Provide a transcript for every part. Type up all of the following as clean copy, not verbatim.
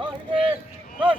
दाहिने cut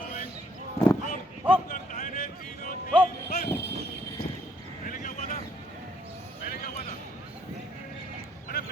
up up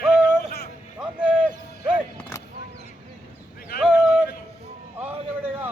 और सामने एक और आगे बढ़ेगा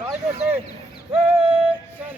दाहिने से चल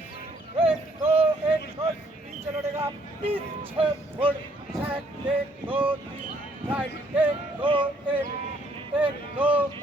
एक दो एक कट पीछे लौटेगा पीछे मुड़ चेक एक दो तीन राइट एक दो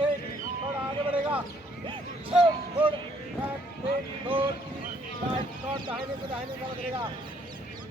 एक और आगे बढ़ेगा पीछे मुड़ चेक एक दो तीन राइट और दाहिने से दाहिने का बदलेगा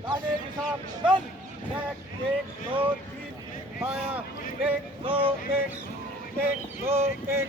दाहिने की साथ चल चेक एक दो तीन बायां एक दो एक दो एक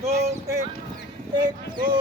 दो एक दो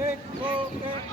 एक दो एक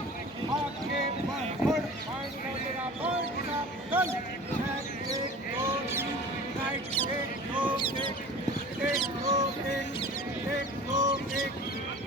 आगे बढ़ पॉइंट लौटेगा पॉइंट चल एक दो तीन राइट एक दो एक दो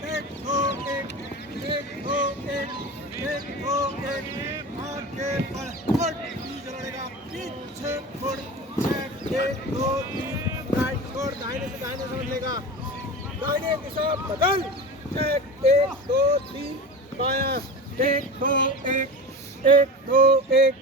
एक दो एक दो एक दो एक आगे बढ़ पीछे लड़ेगा पीछे मुड़ एक दो तीन राइट छोड़ दाहिने से बदलेगा दाहिने दिशा बदल एक दो तीन बायां एक दो एक दो एक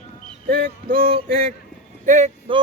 दो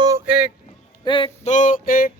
एक दो एक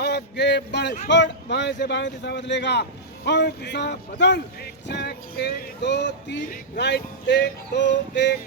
आगे बढ़ छोड़ बाएं से बाएं दिशा बदलेगा और दिशा बदल चेक एक दो तीन राइट एक दो एक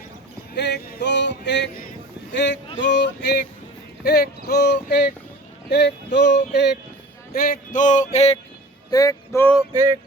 दो एक दो एक दो एक दो एक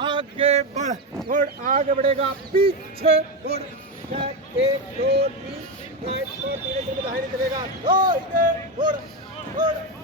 आगे बढ़ और आगे बढ़ेगा पीछे मुड़ एक दो तीन राइट को धीरे धीरे दाहिने चलेगा दो मुड़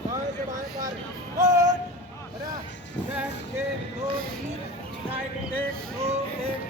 बाएं से बाएं पर और एक दो तीन राइट एक दो एक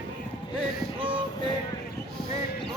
दो एक दो एक दो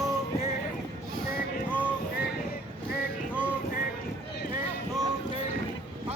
एक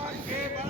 आगे बढ़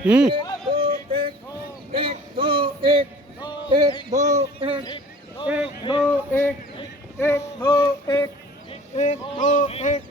एक दो एक एक दो एक एक दो एक दो एक एक दो एक दो एक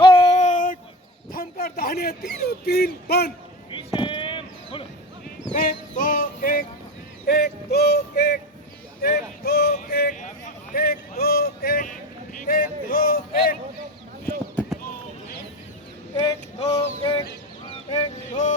आठ थमकर दाहिने तीनों तीन बंद एक दो एक दो एक दो एक दो एक दो एक एक दो एक दो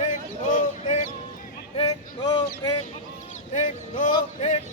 एक दो एक दो एक दो एक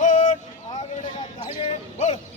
और आगे बढ़ेगा दाहिने बढ़